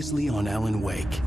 Previously on Alan Wake.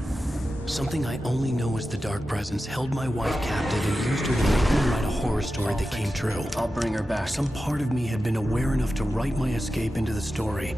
Something I only know as the Dark Presence held my wife captive and used her to make me write a horror story that came true. I'll bring her back. Some part of me had been aware enough to write my escape into the story.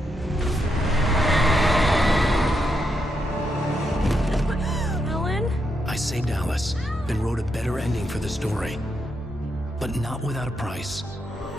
Alan? I saved Alice, then wrote a better ending for the story. But not without a price.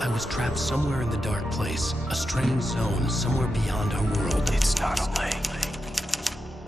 I was trapped somewhere in the dark place, a strange zone somewhere beyond our world. It's not a lake.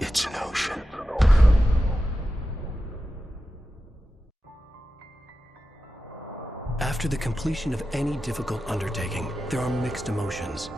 It's an ocean. After the completion of any difficult undertaking, there are mixed emotions.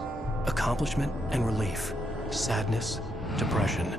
Accomplishment and relief. Sadness, depression.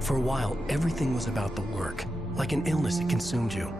For a while, everything was about the work. Like an illness, it consumed you,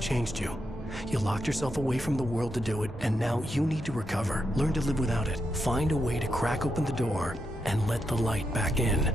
changed you. You locked yourself away from the world to do it, and now you need to recover. Learn to live without it. Find a way to crack open the door and let the light back in.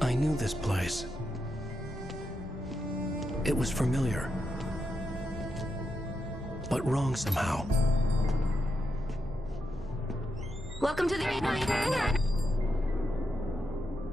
I knew this place. It was familiar, but wrong somehow. Welcome to the...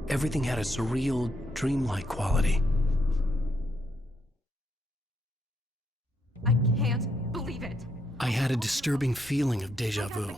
Everything had a surreal, dreamlike quality. I can't believe it. I had a disturbing feeling of déjà vu.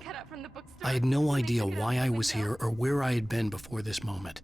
I had no idea why I was here or where I had been before this moment.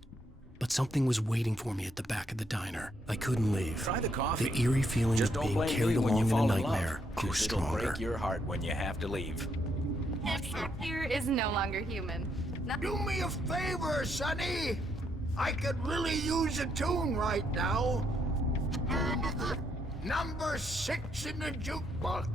But something was waiting for me at the back of the diner. I couldn't leave. Try the coffee. The eerie feeling Just of don't being blame carried me when you along in a fall in nightmare love. grew It'll stronger. break your heart when you have to leave. Here is no longer human. Do me a favor, Sonny. I could really use a tune right now. Number 6 in the jukebox.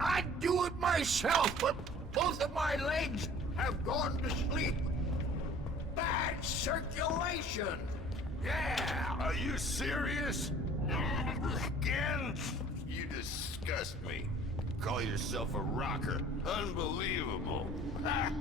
I'd do it myself, but both of my legs have gone to sleep. Bad circulation. Yeah. Are you serious? Again? You disgust me. Call yourself a rocker. Unbelievable. Ha!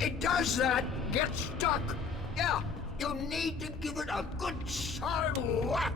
It does that. Get stuck. Yeah. You need to give it a good solid whack.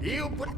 You put...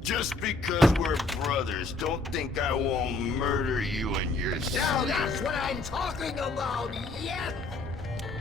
Just because we're brothers, don't think I won't murder you and your Now son. that's what I'm talking about. Yes.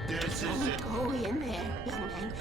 This is it. Go in there, young man.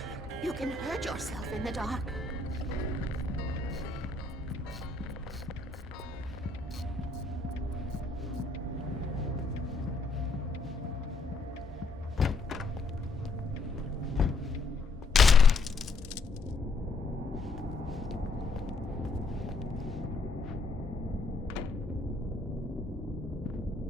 You can hurt yourself in the dark.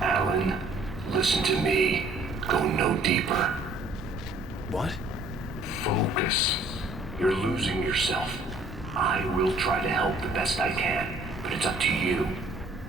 Alan, listen to me. Go no deeper. What? Focus. You're losing yourself. I will try to help the best I can, but it's up to you.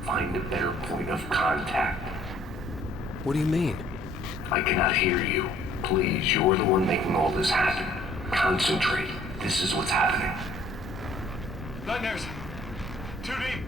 Find a better point of contact. What do you mean? I cannot hear you. Please, you're the one making all this happen. Concentrate. This is what's happening. Nightmares. Too deep.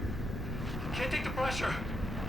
Can't take the pressure.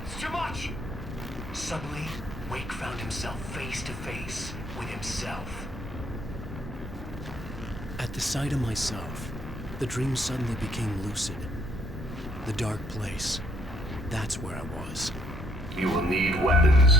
It's too much. Suddenly, Wake found himself face to face with himself. At the sight of myself, the dream suddenly became lucid. The dark place. That's where I was. You will need weapons.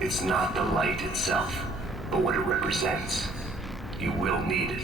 It's not the light itself, but what it represents. You will need it.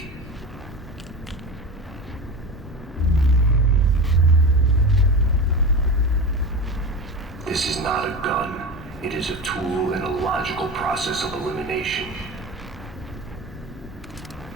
This is not a gun. It is a tool in a logical process of elimination.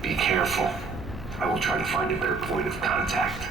Be careful. I will try to find a better point of contact.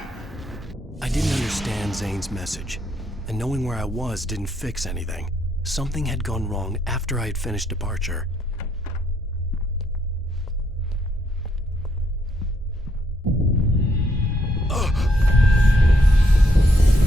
I didn't understand Zane's message, and knowing where I was didn't fix anything. Something had gone wrong after I had finished departure.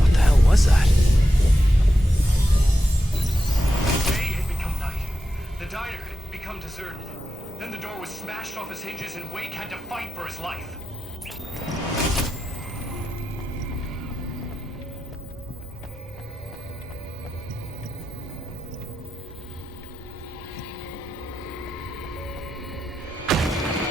What the hell was that? Day had become night. The diner had become deserted. Then the door was smashed off its hinges and Wake had to fight for his life.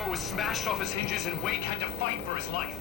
door was smashed off his hinges and Wake had to fight for his life.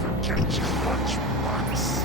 Forget your lunchbox.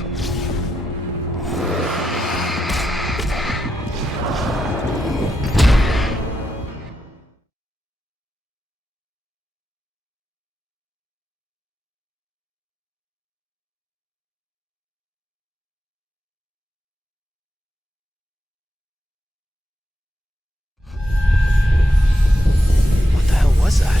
What the hell was that?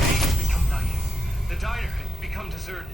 Day had become night. The diner had become deserted.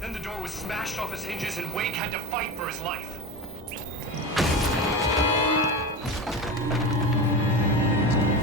Then the door was smashed off his hinges and Wake had to fight for his life.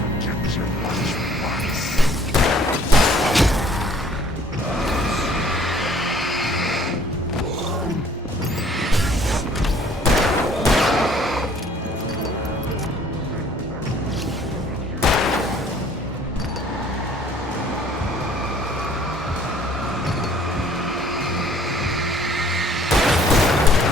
Forget your lunchbox.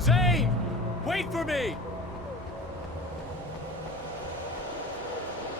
Zane! Wait for me!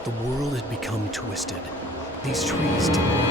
The world had become twisted. These trees didn't belong.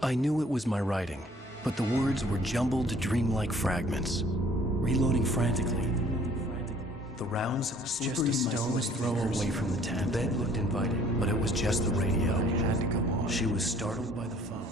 I knew it was my writing, but the words were jumbled, dreamlike fragments. Reloading frantically. The rounds slippery stones throw away from the tent. The bed looked inviting, but it was just the radio. It had to go on. She was startled by the phone.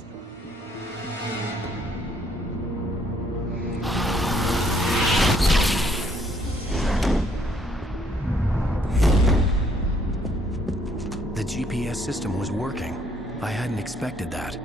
The GPS system was working. I hadn't expected that.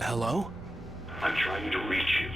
Hello? I'm trying to reach you.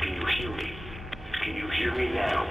Can you hear me? Can you hear me now?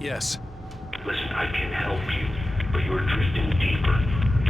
Yes. Listen, I can help you, but you're drifting deeper.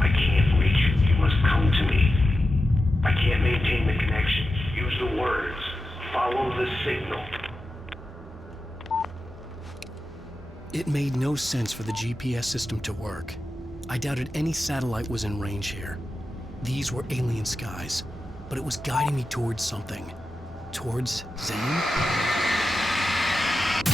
I can't reach you. You must come to me. I can't maintain the connection. Use the words. Follow the signal. It made no sense for the GPS system to work. I doubted any satellite was in range here. These were alien skies, but it was guiding me towards something. Towards Zane?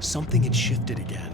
Something had shifted again.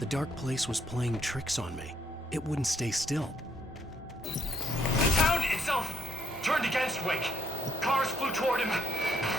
The dark place was playing tricks on me. It wouldn't stay still. The town itself turned against Wake. Cars flew toward him.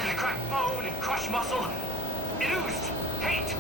They cracked bone and crushed muscle. It oozed hate.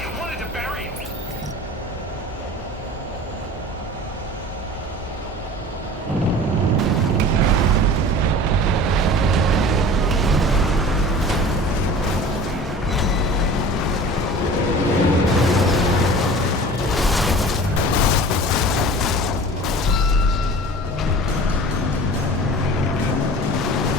It wanted to bury him.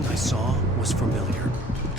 Everything I saw was familiar,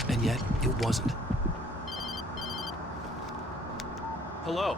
and yet it wasn't. Hello?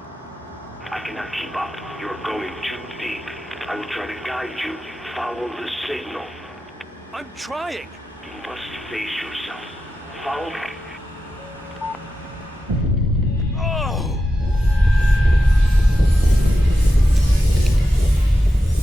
I cannot keep up. You're going too deep. I will try to guide you. Follow the signal. I'm trying! You must face yourself. Follow me. Oh!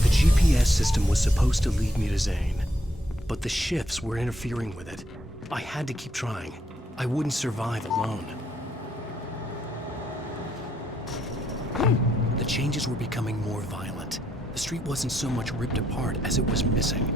The GPS system was supposed to lead me to Zane, but the shifts were interfering with it. I had to keep trying. I wouldn't survive alone. The changes were becoming more violent. The street wasn't so much ripped apart as it was missing.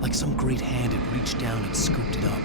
Like some great hand had reached down and scooped it up.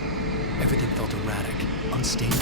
Everything felt erratic, unstable.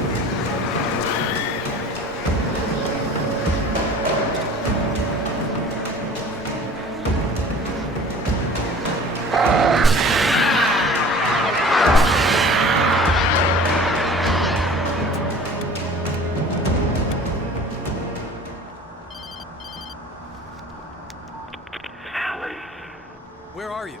Where are you?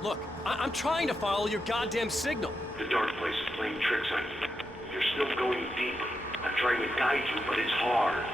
Look, I'm trying to follow your goddamn signal. The dark place is playing tricks on you. You're still going deeper. I'm trying to guide you, but it's hard.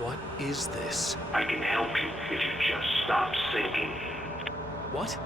What is this? I can help you if you just stop sinking. What?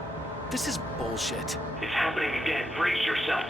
This is bullshit. It's happening again. Brace yourself.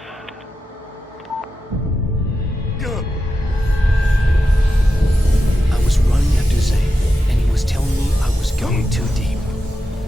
I was running after Zane, and he was telling me I was going too deep.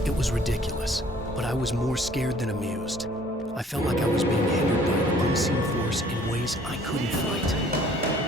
It was ridiculous, but I was more scared than amused. I felt like I was being hindered by an unseen force in ways I couldn't fight.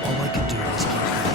All I could do was keep going.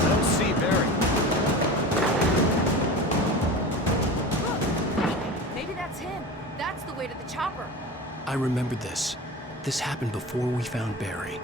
I don't see Barry. Maybe that's him. That's the way to the chopper. I remembered this. This happened before we found Barry.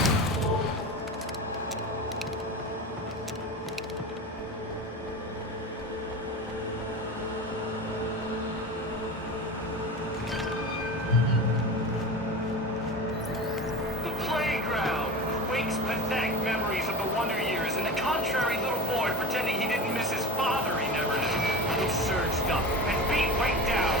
Pathetic memories of the Wonder Years and the contrary little boy pretending he didn't miss his father he never knew. He surged up and beat Wake down,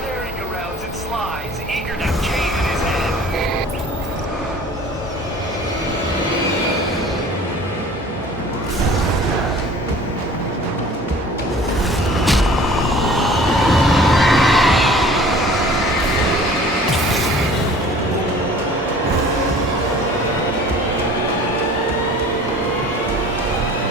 merry-go-rounds and slides, eager to cave in his head.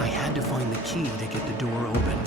I had to find the key to get the door open.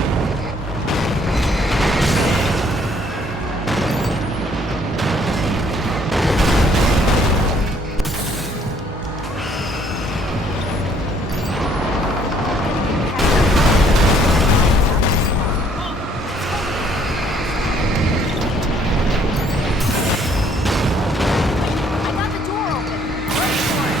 I got the door open. Run for it.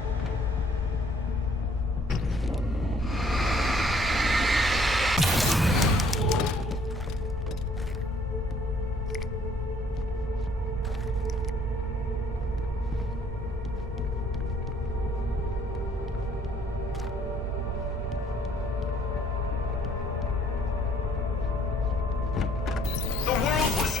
The world was...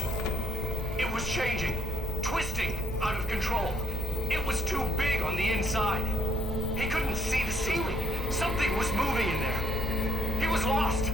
it was changing, twisting, out of control. It was too big on the inside. He couldn't see the ceiling. Something was moving in there. He was lost.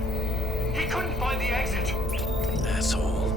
He couldn't find the exit. Asshole.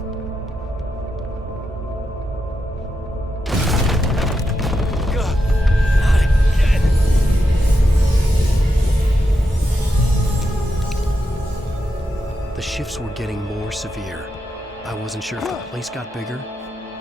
Not again. The shifts were getting more severe. I wasn't sure if the place got bigger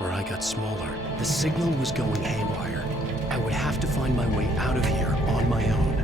or I got smaller. The signal was going haywire. I would have to find my way out of here on my own.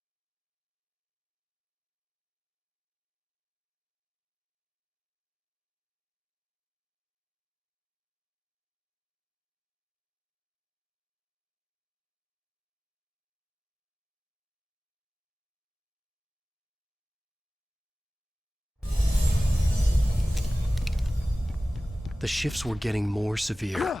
The shifts were getting more severe.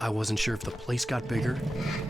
I wasn't sure if the place got bigger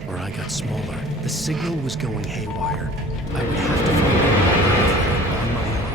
or I got smaller. The signal was going haywire. I would have to find my way out of here on my own.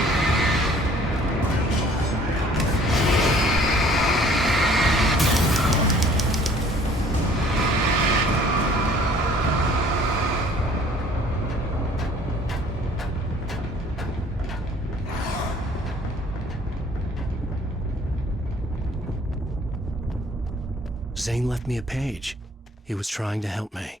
Zane left me a page. He was trying to help me.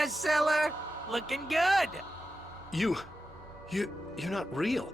bestseller? Looking good. You're not real.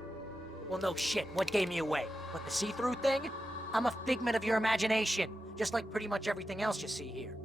Well, no shit. What gave me away? What, the see-through thing? I'm a figment of your imagination, just like pretty much everything else you see here.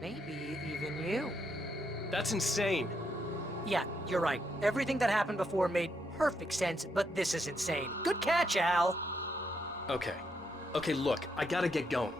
Maybe even you. That's insane. Yeah, you're right. Everything that happened before made perfect sense, but this is insane. Good catch, Al. Okay. Okay, look, I gotta get going.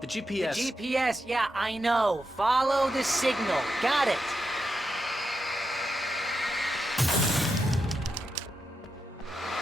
The GPS... The GPS, yeah, I know. Follow the signal. Got it.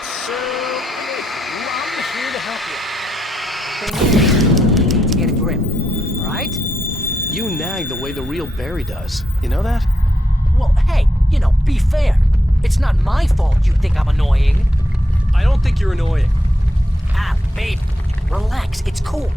So, I'm here to help you. Thing is, you need to get a grip, alright? You nag the way the real Barry does. You know that? Well, hey, you know, be fair. It's not my fault you think I'm annoying. I don't think you're annoying. Ah, babe, relax, it's cool.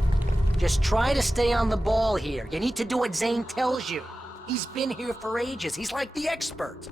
Just try to stay on the ball here. You need to do what Zane tells you. He's been here for ages. He's like the expert.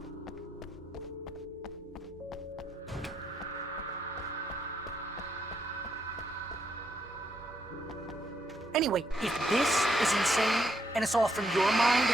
Anyway, if this is insane, and it's all from your mind,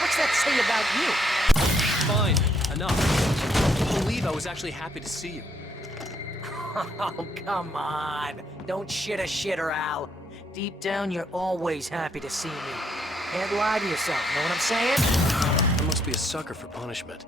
what's that say about you? Fine, enough. I can't believe I was actually happy to see you. Oh, come on. Don't shit a shitter, Al. Deep down, you're always happy to see me. Can't lie to yourself, know what I'm saying? I must be a sucker for punishment.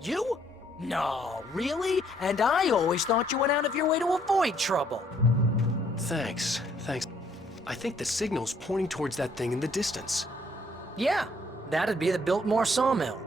You? No, really? And I always thought you went out of your way to avoid trouble. Thanks. I think the signal's pointing towards that thing in the distance. Yeah, that'd be the Biltmore sawmill.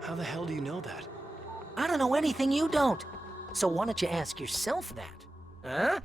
How the hell do you know that? I don't know anything you don't. So why don't you ask yourself that? Huh?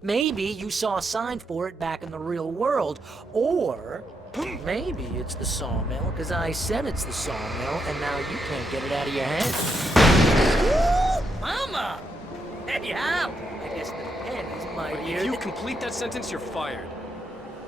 Maybe you saw a sign for it back in the real world, or maybe it's the sawmill because I said it's the sawmill and now you can't get it out of your head. Woo! Mama! Hey, Al! I guess the pen is mightier. If you complete that sentence, you're fired.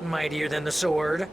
Mightier than the sword?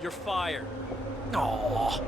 You're fired. Aww.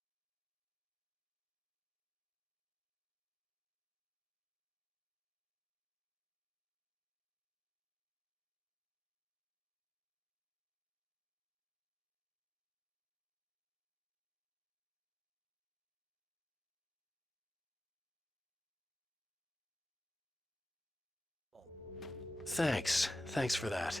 Thanks for that.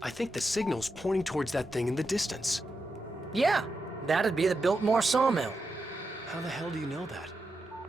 I think the signal's pointing towards that thing in the distance. Yeah, that'd be the Biltmore sawmill. How the hell do you know that?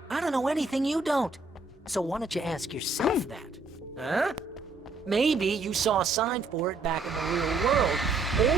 I don't know anything you don't. So why don't you ask yourself that? Huh? Maybe you saw a sign for it back in the real world, or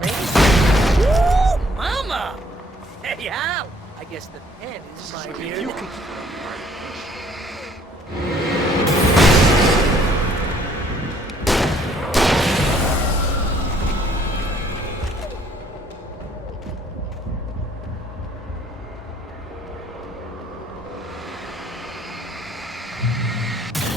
maybe... Woo! Mama! Hey, Al! I guess the pen is my If you can...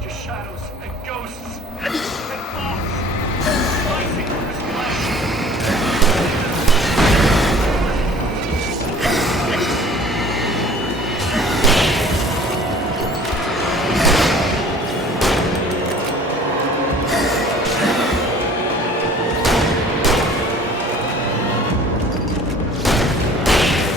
Just shadows and ghosts and thoughts slicing through his flesh.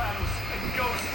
shadows and ghosts.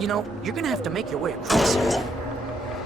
You know, you're gonna have to make your way across here.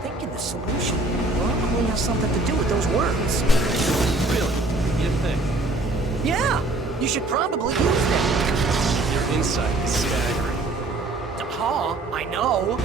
Thinking the solution probably has something to do with those words. Really? You think? Yeah, you should probably use them. Your insight is staggering. I know.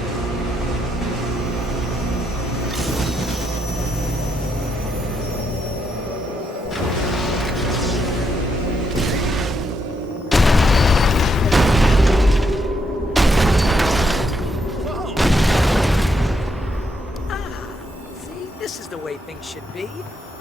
This is the way things should be.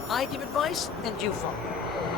I give advice, and you follow.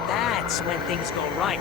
That's when things go right.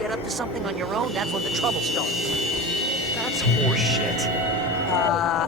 Get up to something on your own, that's when the trouble starts. That's horseshit.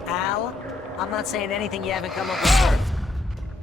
Al, I'm not saying anything you haven't come up with first.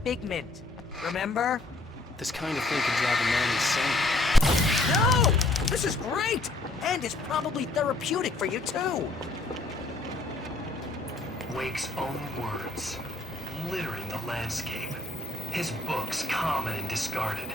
Figment, remember? This kind of thing could drive a man insane. No! This is great! And it's probably therapeutic for you, too. Wake's own words, littering the landscape. His books common and discarded,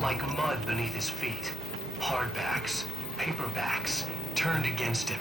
like mud beneath his feet. Hardbacks, paperbacks, turned against him.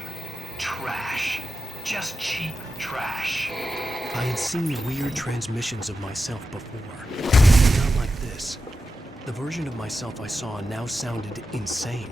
Trash. Just cheap trash. I had seen weird transmissions of myself before. Not like this. The version of myself I saw now sounded insane.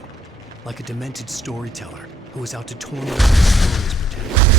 Like a demented storyteller who was out to torment his story's protagonist.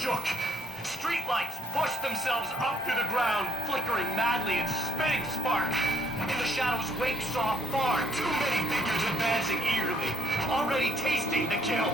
Shook. Streetlights pushed themselves up through the ground, flickering madly and spitting spark. In the shadows, Wake saw far too many figures advancing eagerly, already tasting the kill.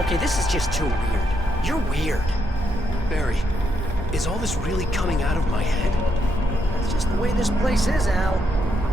Okay, this is just too weird. You're weird. Barry, Is all this really coming out of my head? That's just the way this place is, Al.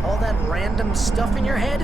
All that random stuff in your head?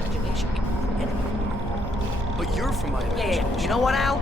Imagination can be anything. But you're from my imagination. Yeah. You know what, Al?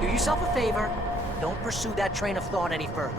Do yourself a favor. Don't pursue that train of thought any further.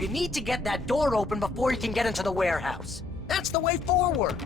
You need to get that door open before you can get into the warehouse. That's the way forward.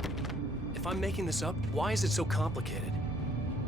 If I'm making this up, why is it so complicated?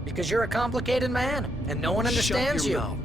Because you're a complicated man, and no one understands Shut your you. mouth.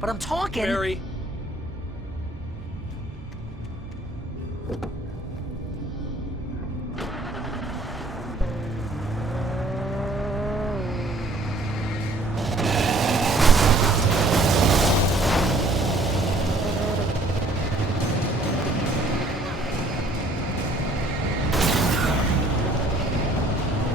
But I'm talking... Barry.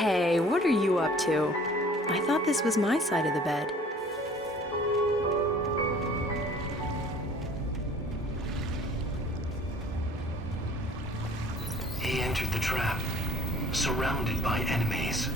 Hey, what are you up to? I thought this was my side of the bed. He entered the trap, surrounded by enemies.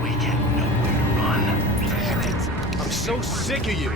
We get nowhere to run. I'm so sick of you!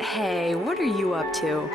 Hey, what are you up to?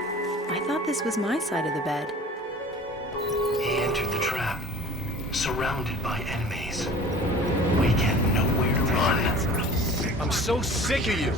I thought this was my side of the bed. He entered the trap, surrounded by enemies. We get nowhere to run. I'm so sick of you!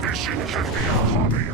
Fishing can be a hobby.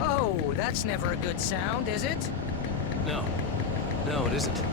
Oh, that's never a good sound, is it? No. No, it isn't.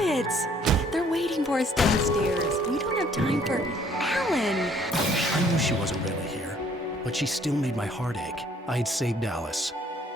rabbits! They're waiting for us downstairs. We don't have time for Alan. I knew she wasn't really here, but she still made my heart ache. I had saved Alice,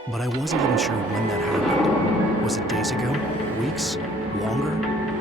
but I wasn't even sure when that happened. Was it days ago? Weeks? Longer?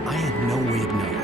I had no way of knowing.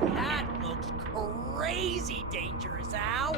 That looks crazy dangerous, Al.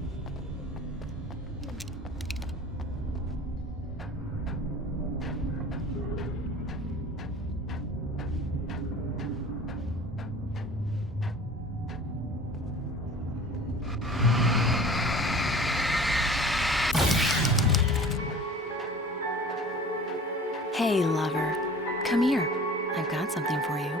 Hey, lover. Come here. I've got something for you.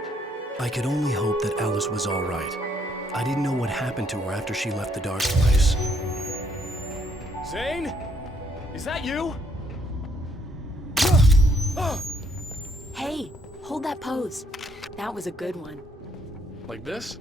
I could only hope that Alice was all right. I didn't know what happened to her after she left the dark place. Zane? Is that you? Hey, hold that pose. That was a good one. Like this?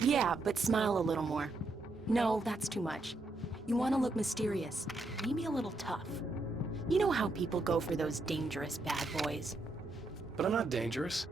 Yeah, but smile a little more. No, that's too much. You want to look mysterious, maybe a little tough. You know how people go for those dangerous bad boys. But I'm not dangerous.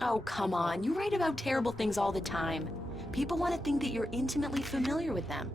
Oh, come on. You write about terrible things all the time. People want to think that you're intimately familiar with them.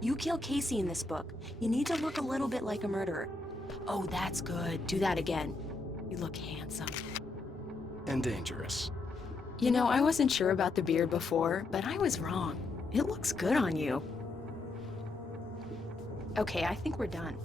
You kill Casey in this book. You need to look a little bit like a murderer. Oh, that's good. Do that again. You look handsome. And dangerous. You know, I wasn't sure about the beard before, but I was wrong. It looks good on you. Okay, I think we're done.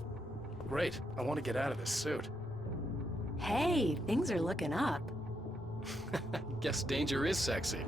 Great. I want to get out of this suit. Hey, things are looking up. Guess danger is sexy.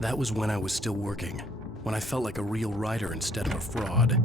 That was when I was still working, when I felt like a real writer instead of a fraud.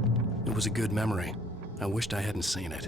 It was a good memory. I wished I hadn't seen it.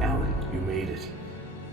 Alan, you made it.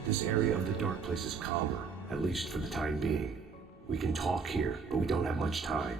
This area of the dark place is calmer, at least for the time being. We can talk here, but we don't have much time.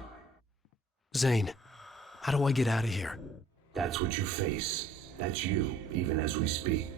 Zane, how do I get out of here? That's what you face. That's you, even as we speak.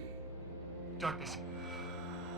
Darkness.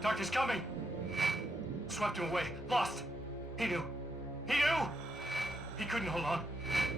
Darkness coming! Swept him away. Lost. He knew. He knew! He couldn't hold on.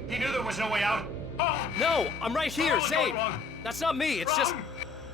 He knew there was no way out. Oh! No, I'm right here, Oh, no, Zane. wrong. That's not me. It's just, Wrong.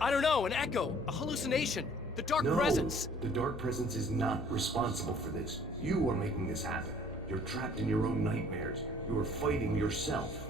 I don't know, an echo, a hallucination, the dark No, presence. the dark presence is not responsible for this. You are making this happen. You're trapped in your own nightmares. You are fighting yourself.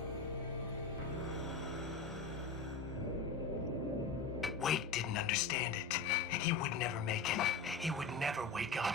Wake didn't understand it. He would never make it. He would never wake up.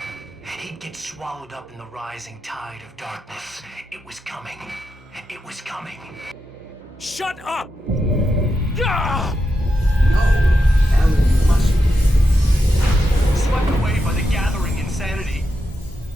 He'd get swallowed up in the rising tide of darkness. It was coming. It was coming. Shut up! Ah! No! Alan, you mustn't. Swept away by the gathering insanity.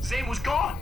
Zane was gone.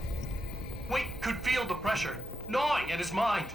Wake could feel the pressure, gnawing at his mind.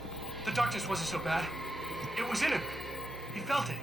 The darkness wasn't so bad. It was in him. He felt it.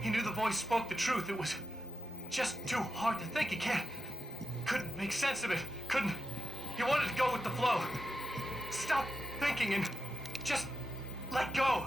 He knew the voice spoke the truth. It was just too hard to think. He couldn't make sense of it. He wanted to go with the flow. Stop thinking and just let go.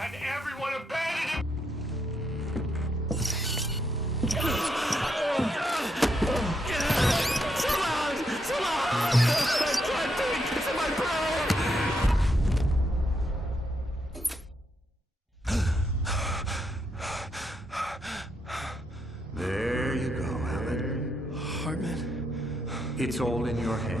It's all in your head.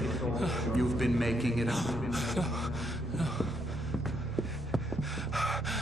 You've been making it up.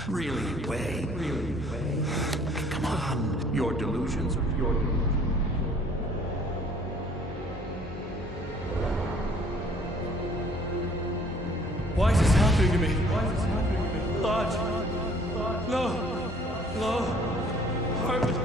Really, Wei? Come on. Your delusions. Why is this happening to me? Lodge. No. Harvard.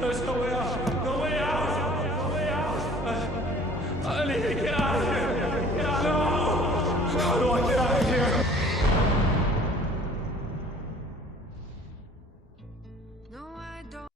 There's no way out. No way out. No way out. I need to get out of here. No. How do I get out of here? No, I don't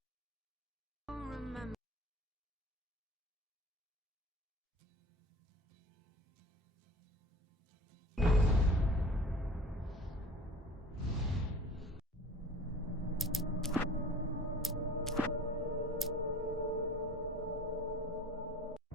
remember.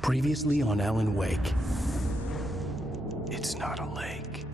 Previously on Alan Wake. It's not a lake.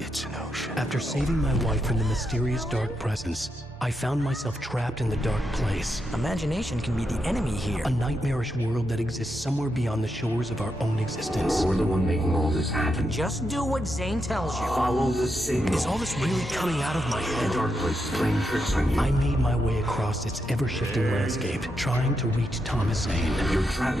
It's an ocean. After saving my wife from the mysterious dark presence, I found myself trapped in the dark place. Imagination can be the enemy here. A nightmarish world that exists somewhere beyond the shores of our own existence. We're the one making all this happen. Just do what Zane tells you. Follow the signal. Is all this really coming out of my head? The dark place is playing tricks on you. I made my way across its ever-shifting landscape, trying to reach Thomas Zane. You're trapped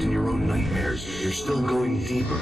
in your own nightmares. You're still going deeper.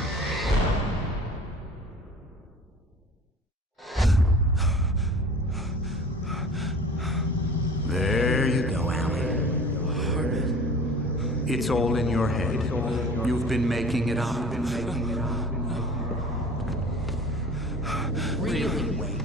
There you go, Alan. It's all in your head. You've been making it up. Really, Wake?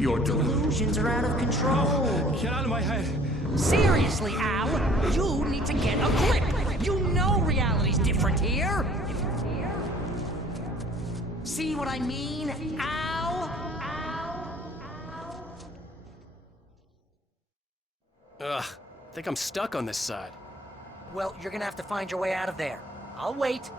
Your delusions. Delusions are out of control. Get out of my head. Seriously, Al, you need to get a grip. You know reality's different here. See what I mean, Al? Ugh, I think I'm stuck on this side. Well, you're gonna have to find your way out of there. I'll wait.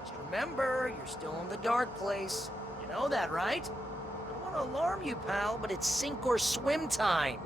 Just remember, you're still in the dark place. You know that, right? I don't want to alarm you, pal, but it's sink or swim time.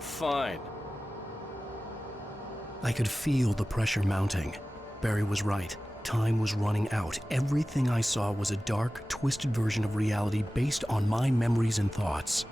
Fine. I could feel the pressure mounting. Barry was right. Time was running out. Everything I saw was a dark, twisted version of reality based on my memories and thoughts.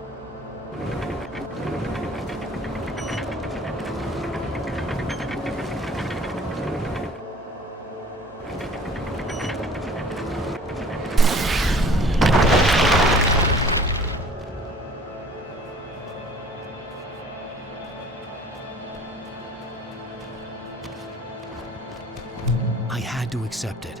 I had to accept it.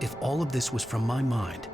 If all of this was from my mind,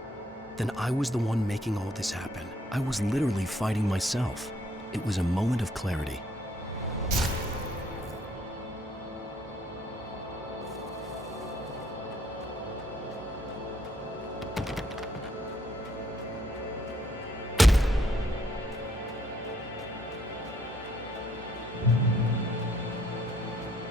then I was the one making all this happen. I was literally fighting myself. It was a moment of clarity.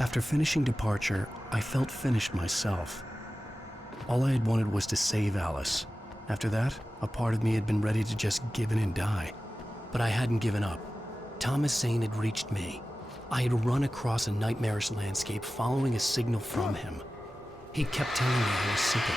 After finishing Departure, I felt finished myself. All I had wanted was to save Alice. After that, a part of me had been ready to just give in and die. But I hadn't given up. Thomas Zane had reached me. I had run across a nightmarish landscape following a signal from him. He kept telling me I was sinking,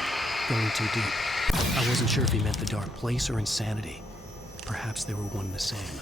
going too deep. I wasn't sure if he meant the dark place or insanity. Perhaps they were one and the same.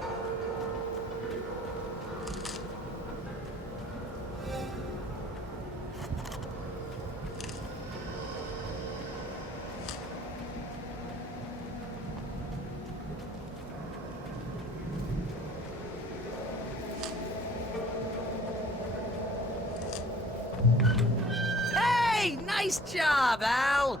Nice job, Al!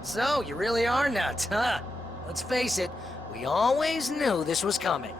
So, you really are nuts, huh? Let's face it, we always knew this was coming.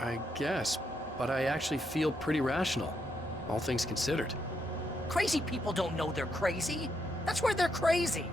I guess, but I actually feel pretty rational, all things considered. Crazy people don't know they're crazy. That's where they're crazy.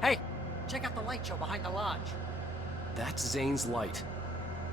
Hey, check out the light show behind the lodge. That's Zane's light.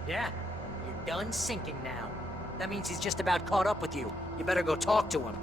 Yeah, you're done sinking now. That means he's just about caught up with you. You better go talk to him.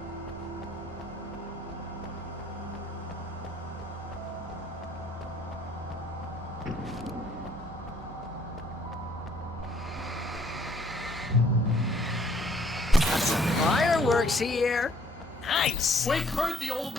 Got some fireworks here. Nice! Wake heard the old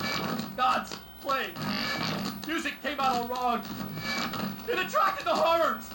gods play. Music came out all wrong. It attracted the horrors.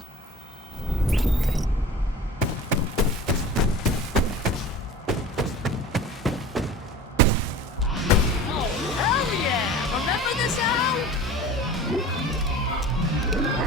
Oh, hell yeah! Remember this, Al?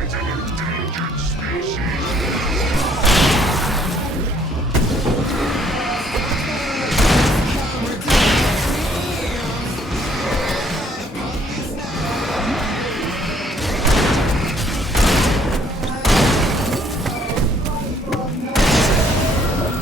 It's an endangered species.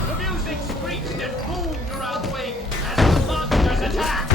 The music screeched and boomed around Wake as the monsters attacked.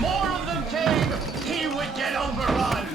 More of them came, he would get overrun.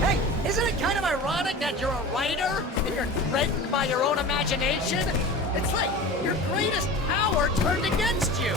Hey, isn't it kind of ironic that you're a writer and you're threatened by your own imagination? It's like your greatest power turned against you.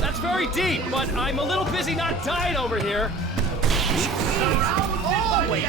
That's very deep, but I'm a little busy not dying over here. Always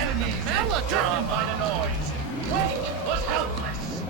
Melodrama by the noise. Wake was helpless.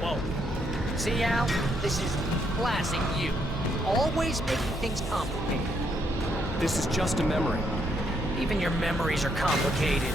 Whoa. See, Al? This is classic you. Always making things complicated. This is just a memory. Even your memories are complicated.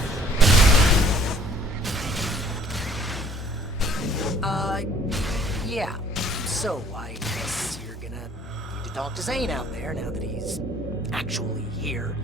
Yeah. So, I guess you're gonna need to talk to Zane out there now that he's actually here.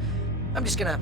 I'm just gonna,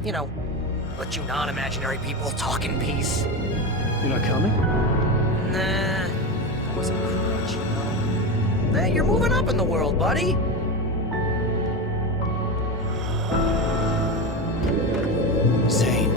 let you non-imaginary people talk in peace. You're not coming? Nah, that was a crutch, Hey, you're moving up in the world, buddy. Zane.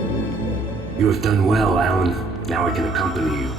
You have done well, Alan. Now I can accompany you.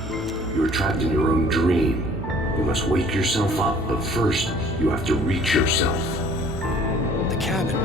You are trapped in your own dream. You must wake yourself up, but first, you have to reach yourself. The cabin.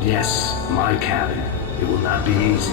Yes, my cabin. It will not be easy.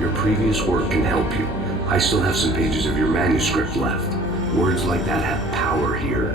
Your previous work can help you. I still have some pages of your manuscript left. Words like that have power here.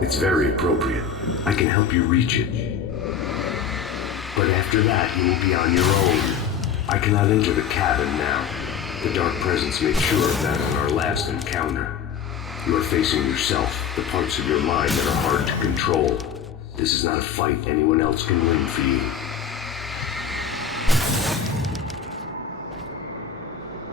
It's very appropriate. I can help you reach it. But after that, you will be on your own. I cannot enter the cabin now. The Dark Presence made sure of that on our last encounter. You are facing yourself, the parts of your mind that are hard to control. This is not a fight anyone else can win for you.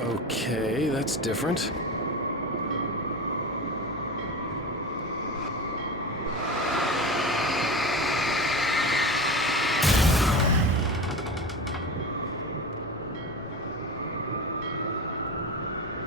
Okay, that's different.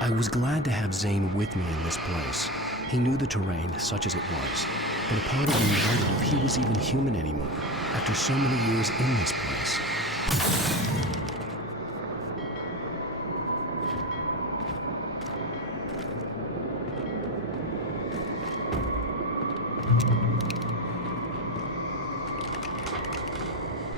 I was glad to have Zane with me in this place. He knew the terrain, such as it was, but a part of me wondered if he was even human anymore, after so many years in this place.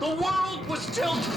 The world was tilted.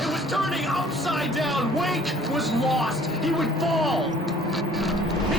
It was turning upside down. Wake was lost. He would fall. He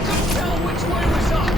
couldn't tell which way was up.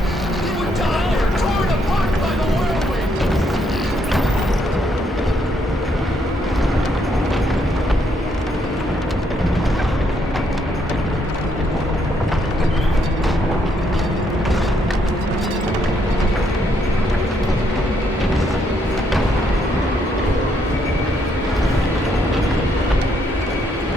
He would die there, torn apart by the whirlwind.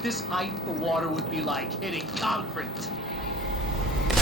This height, the water would be like hitting concrete. You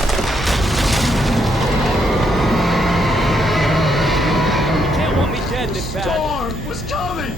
can't want me dead this bad. The storm was coming!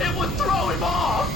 It would throw him off!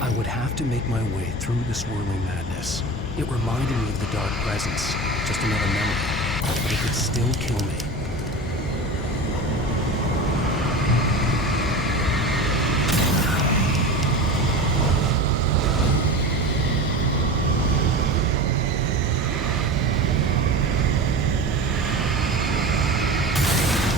I would have to make my way through the swirling madness. It reminded me of the Dark Presence, just another memory, but it could still kill me.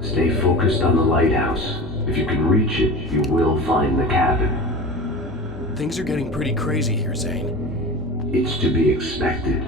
Stay focused on the lighthouse. If you can reach it, you will find the cabin. Things are getting pretty crazy here, Zane. It's to be expected.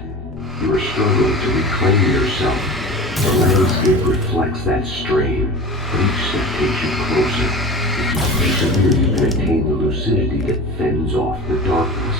You are struggling to reclaim yourself. The landscape reflects that strain, but each step takes you closer. If you persevere, you can attain the lucidity that fends off the darkness.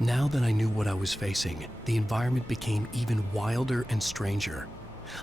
Now that I knew what I was facing, the environment became even wilder and stranger,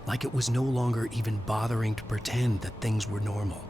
like it was no longer even bothering to pretend that things were normal.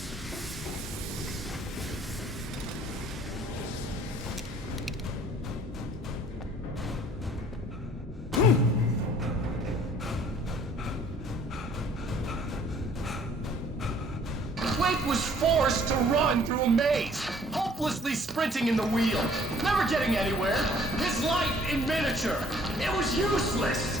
Wake was forced to run through a maze, hopelessly sprinting in the wheel, never getting anywhere. His life in miniature. It was useless.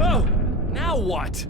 Oh, now what?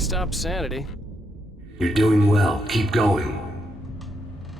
Next stop, sanity. You're doing well. Keep going.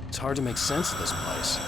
It's hard to make sense of this place.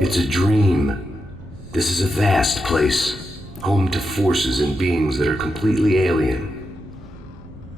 It's a dream. This is a vast place, home to forces and beings that are completely alien.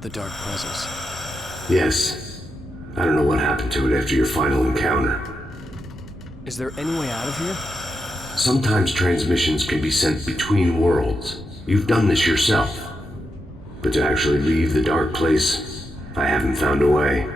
The Dark Presence. Yes. I don't know what happened to it after your final encounter. Is there any way out of here? Sometimes transmissions can be sent between worlds. You've done this yourself. But to actually leave the dark place, I haven't found a way.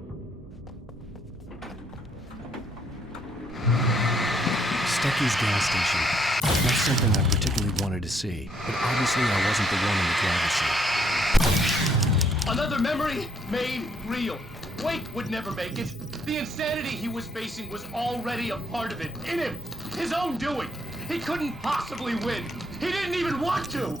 Stucky's gas station. Not something I particularly wanted to see, but obviously I wasn't the one in the driver's seat. Another memory made real. Wake would never make it. The insanity he was facing was already a part of it, in him. His own doing. He couldn't possibly win. He didn't even want to.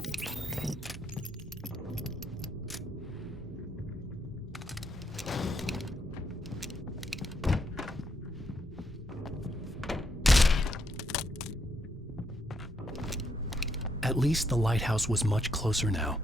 At least the lighthouse was much closer now.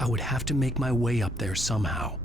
I would have to make my way up there somehow.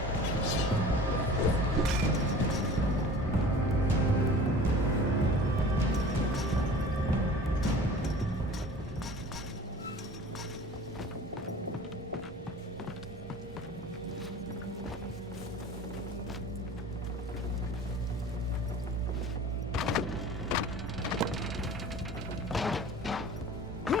The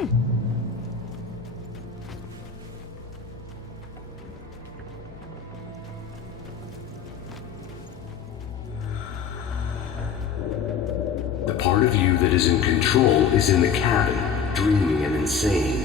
part of you that is in control is in the cabin, dreaming and insane.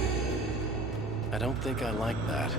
I don't think I like that.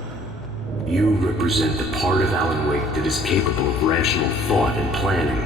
You represent the part of Alan Wake that is capable of rational thought and planning,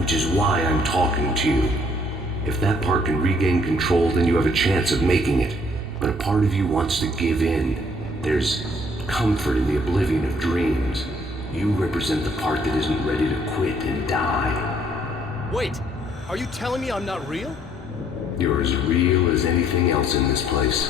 which is why I'm talking to you. If that part can regain control, then you have a chance of making it. But a part of you wants to give in. There's comfort in the oblivion of dreams. You represent the part that isn't ready to quit and die. Wait, are you telling me I'm not real? You're as real as anything else in this place.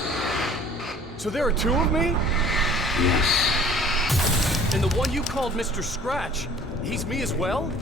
So there are two of me? Yes. And the one you called Mr. Scratch, he's me as well?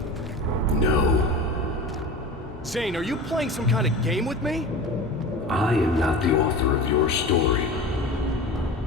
No. Zane, are you playing some kind of game with me? I am not the author of your story.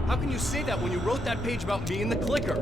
How can you say that when you wrote that page about me in the clicker?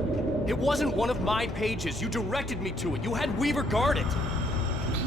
It wasn't one of my pages. You directed me to it. You had Weaver guard it.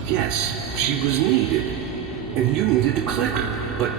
Yes, she was needed. And you needed to click her. But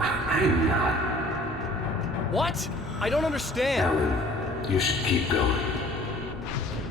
I am not. What? I don't understand. Alan, you should keep going.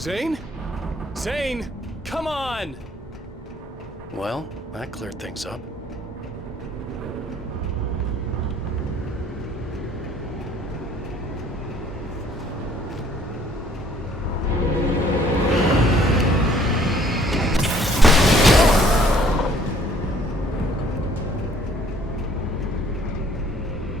Zane? Zane, come on! Well, that cleared things up.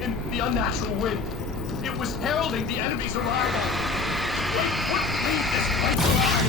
In the unnatural wind. It was heralding the enemy's arrival. What made this place alive?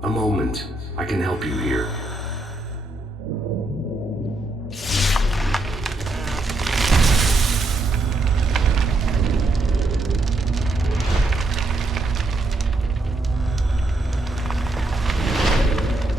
A moment. I can help you here.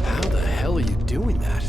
How the hell are you doing that?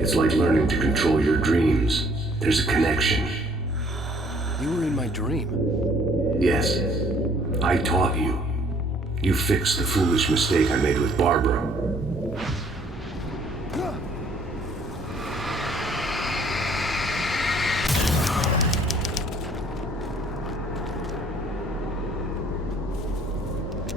It's like learning to control your dreams. There's a connection. You were in my dream. Yes, I taught you. You fixed the foolish mistake I made with Barbara.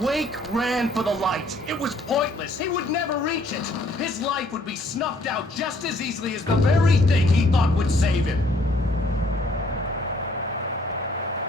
Wake ran for the light. It was pointless. He would never reach it. His life would be snuffed out just as easily as the very thing he thought would save him.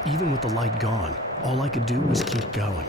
Even with the light gone, all I could do was keep going.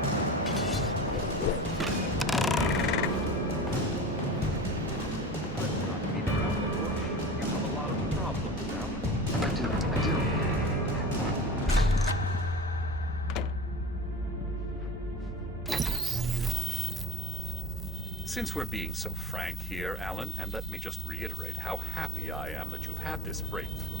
Since we're being so frank here, Alan, and let me just reiterate how happy I am that you've had this breakthrough,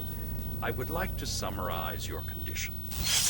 I would like to summarize your condition.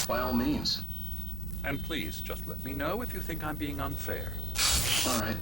By all means. And please, just let me know if you think I'm being unfair. All right.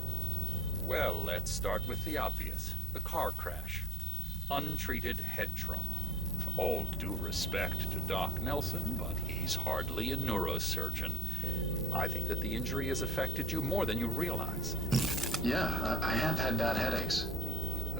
Well, let's start with the obvious. The car crash. Untreated head trauma. All due respect to Doc Nelson, but he's hardly a neurosurgeon. I think that the injury has affected you more than you realize. Yeah, I have had bad headaches.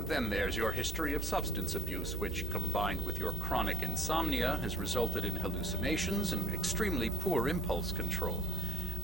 Then there's your history of substance abuse, which, combined with your chronic insomnia, has resulted in hallucinations and extremely poor impulse control.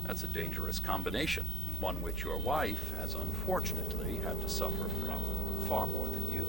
That's a dangerous combination, one which your wife has unfortunately had to suffer from far more than you.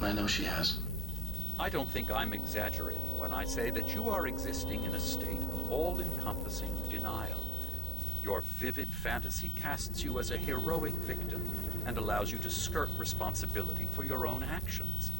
I know she has. I don't think I'm exaggerating when I say that you are existing in a state of all-encompassing denial. Your vivid fantasy casts you as a heroic victim and allows you to skirt responsibility for your own actions.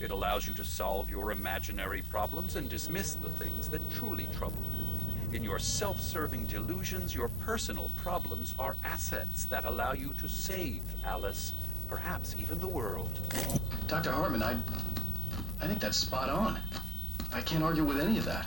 It allows you to solve your imaginary problems and dismiss the things that truly trouble you. In your self-serving delusions, your personal problems are assets that allow you to save Alice, perhaps even the world. Dr. Hartman, I think that's spot on. I can't argue with any of that.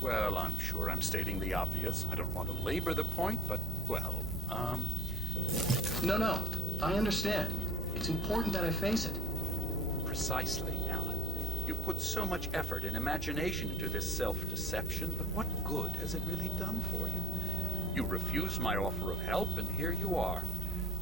Well, I'm sure I'm stating the obvious. I don't want to labor the point, but, well, No, I understand. It's important that I face it. Precisely, Alan. You put so much effort and imagination into this self-deception, but what good has it really done for you? You refused my offer of help, and here you are.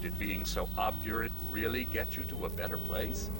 Did being so obdurate really get you to a better place?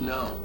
No.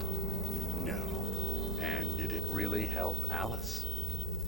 No. And did it really help Alice?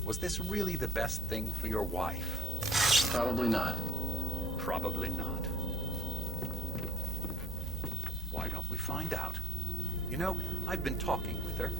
Was this really the best thing for your wife? Probably not. Probably not. Why don't we find out? You know, I've been talking with her.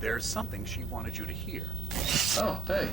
There's something she wanted you to hear. Oh, hey.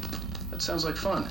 That sounds like fun.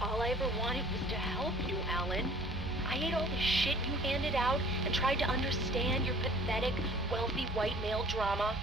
All I ever wanted was to help you, Alan. I ate all the shit you handed out and tried to understand your pathetic, wealthy white male drama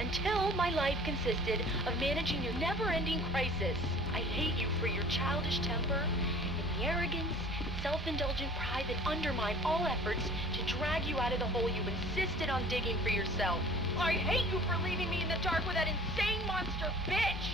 until my life consisted of managing your never-ending crisis. I hate you for your childish temper and the arrogance and self-indulgent pride that undermine all efforts to drag you out of the hole you insisted on digging for yourself. I hate you for leaving me in the dark with that insane monster bitch!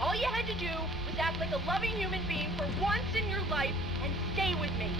All you had to do was act like a loving human being for once in your life and stay with me.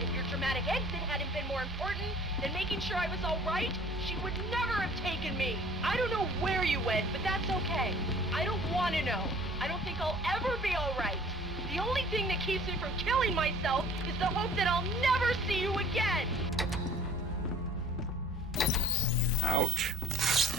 If your dramatic exit hadn't been more important than making sure I was all right, she would never have taken me. I don't know where you went, but that's okay. I don't want to know. I don't think I'll ever be all right. The only thing that keeps me from killing myself is the hope that I'll never see you again. Ouch.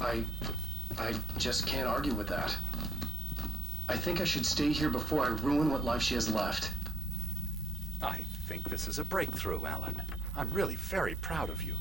I just can't argue with that. I think I should stay here before I ruin what life she has left. I think this is a breakthrough, Alan. I'm really very proud of you.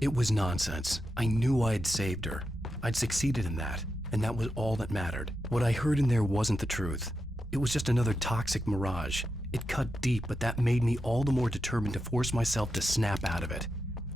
It was nonsense. I knew I'd saved her. I'd succeeded in that, and that was all that mattered. What I heard in there wasn't the truth. It was just another toxic mirage. It cut deep, but that made me all the more determined to force myself to snap out of it.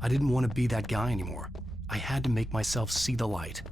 I didn't want to be that guy anymore. I had to make myself see the light.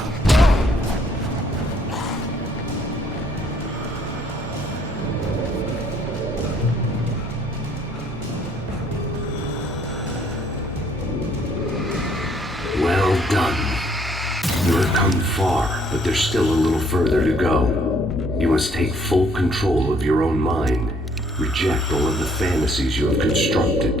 far, but there's still a little further to go. You must take full control of your own mind. Reject all of the fantasies you have constructed.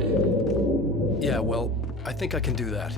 Yeah, well, I think I can do that.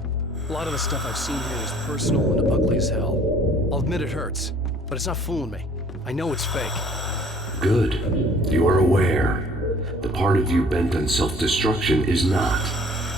A lot of the stuff I've seen here is personal and ugly as hell. I'll admit it hurts, but it's not fooling me. I know it's fake. Good. You are aware. The part of you bent on self-destruction is not.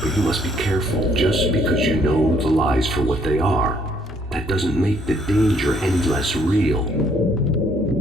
But you must be careful. Just because you know the lies for what they are, that doesn't make the danger any less real.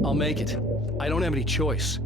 I'll make it. I don't have any choice.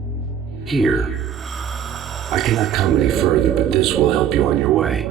Here. I cannot come any further, but this will help you on your way.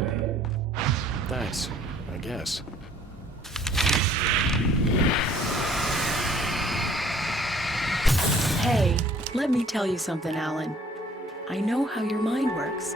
Thanks, I guess. Hey, let me tell you something, Alan. I know how your mind works.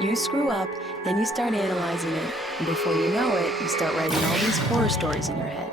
You screw up, then you start analyzing it, and before you know it, you start writing all these horror stories in your head.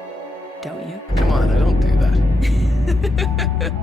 Don't you? Come on, I don't do that.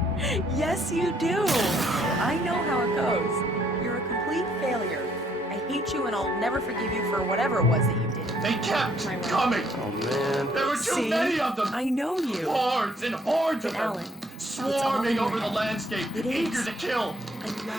Yes, you do. I know how it goes. You're a complete failure. I hate you, and I'll never forgive you for whatever it was that you did. They kept coming. Oh, man. There were too many of them. I know you. Hordes and hordes of them. Alan, swarming over the landscape, eager to kill.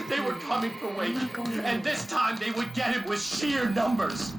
They were coming for Wake, and this time they would get him with sheer numbers.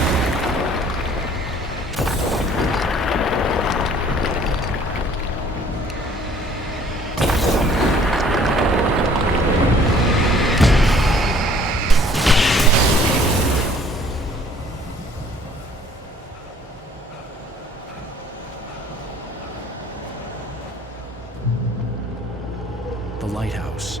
lighthouse.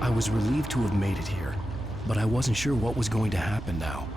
I was relieved to have made it here, but I wasn't sure what was going to happen now.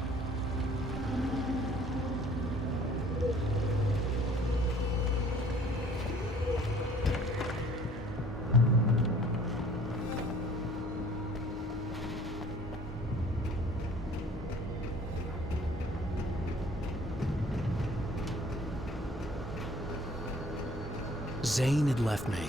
Zane had left me.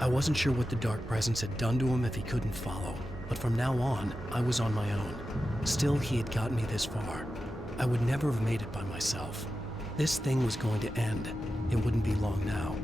I wasn't sure what the Dark Presence had done to him if he couldn't follow, but from now on, I was on my own. Still, he had gotten me this far. I would never have made it by myself. This thing was going to end. It wouldn't be long now.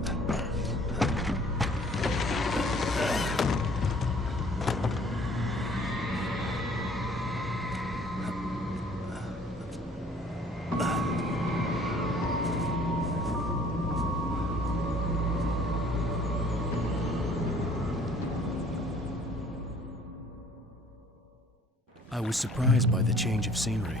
I was surprised by the change of scenery,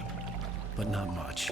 but not much.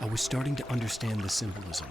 I was starting to understand the symbolism,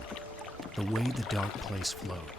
the way the dark place flowed.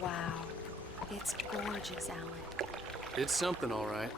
Wow. It's gorgeous, Alan. It's something, all right.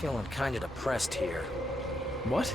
Feeling kind of depressed here. What?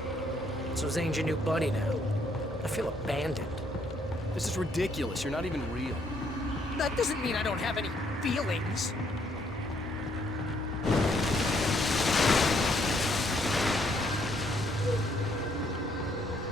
So Zane's your new buddy now. I feel abandoned. This is ridiculous. You're not even real. That doesn't mean I don't have any feelings.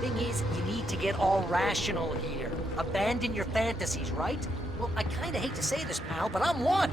Thing is, you need to get all rational here. Abandon your fantasies, right? Well, I kinda hate to say this, pal, but I'm one.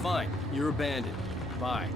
Fine. You're abandoned. Bye.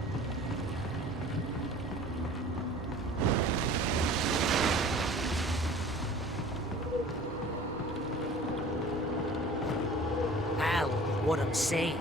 Al, what I'm saying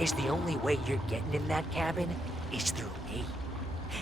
is the only way you're getting in that cabin is through me.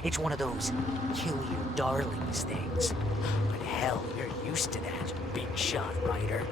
It's one of those kill your darlings things. But hell, you're used to that, big shot writer.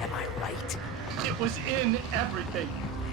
Am I right? It was in everything.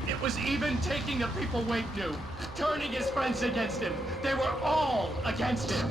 It was even taking a people Wake knew, turning his friends against him. They were all against him.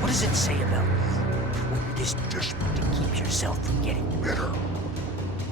What does it say about when you're this desperate to keep yourself from getting bitter?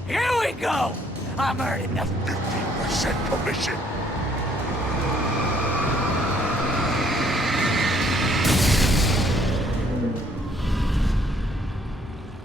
Here we go! I'm earning the 15% commission.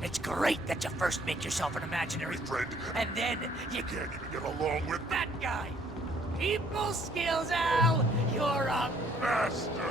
It's great that you first make yourself an imaginary friend, and then you can't even get along with that guy. People skills, Al! You're a master!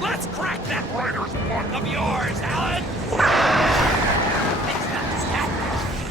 Let's crack that writer's block of yours, Alan! It's not just that.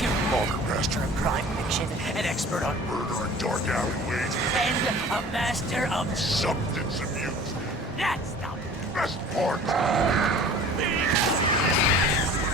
You're a master of crime fiction, an expert on murder and dark alleyways, and a master of substance abuse. That's the best part.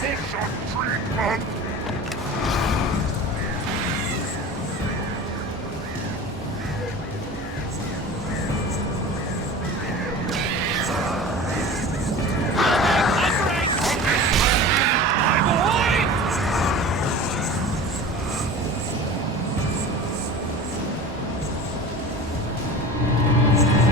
Fish on treatment.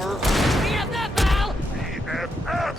over? BFF, pal! BFF!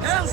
Well,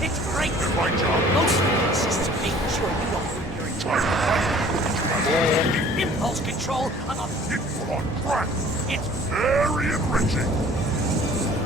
it's great. My job. Mostly consists of making sure you don't ruin your Time to fight. You have all impulse control on a... the on crack. It's... Very enriching.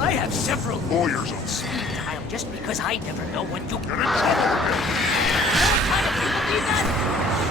I have several Lawyers on speed. dial just because I never know when to... Get in trouble again. What kind of people do that?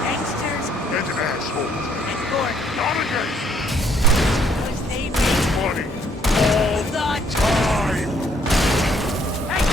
Gangsters And assholes. and Gordon. Not again. Because they make Money. All the time. Hey!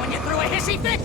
When you threw a hissy fit,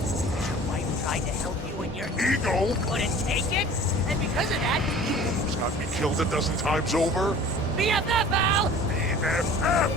your wife tried to help you and your Ego. couldn't take it, and because of that, you Who's got me killed a dozen times over? BFF, pal! BFF.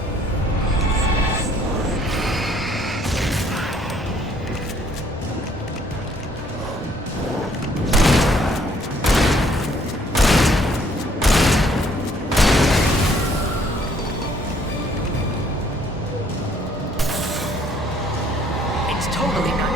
It's totally not.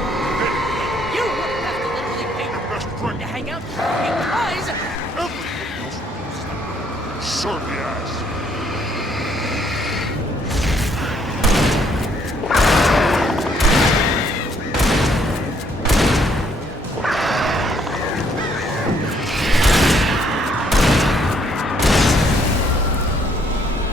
You have to literally pay Your best friend. to hang out because Everything else certainly has.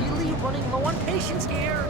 really running low on patience here.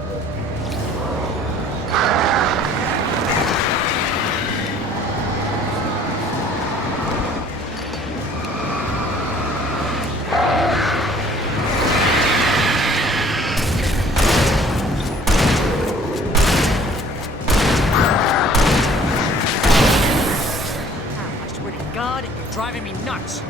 I swear to God, you're driving me nuts.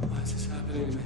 Why is this happening to me?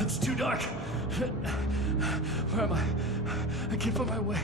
It's too dark. Where am I? I can't find my way.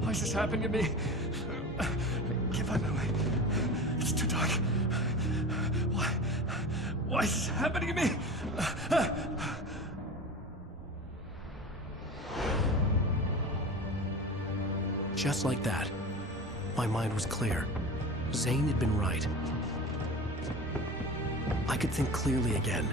Why is this happening to me? I can't find my way. It's too dark. Why is this happening to me? Just like that, my mind was clear. Zane had been right. I could think clearly again.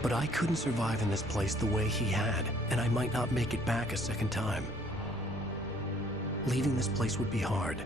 But I couldn't survive in this place the way he had, and I might not make it back a second time. Leaving this place would be hard.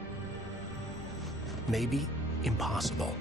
Maybe impossible.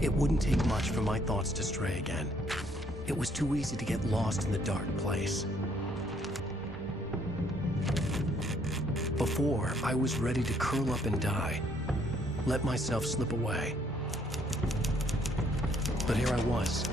It wouldn't take much for my thoughts to stray again. It was too easy to get lost in the dark place. Before, I was ready to curl up and die, let myself slip away. But here I was,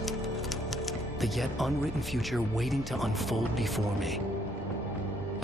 the yet unwritten future waiting to unfold before me.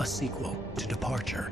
A sequel to Departure.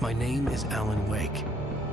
My name is Alan Wake,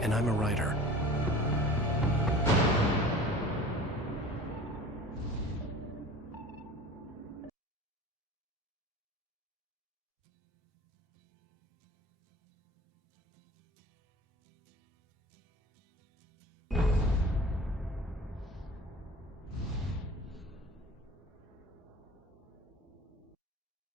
and I'm a writer.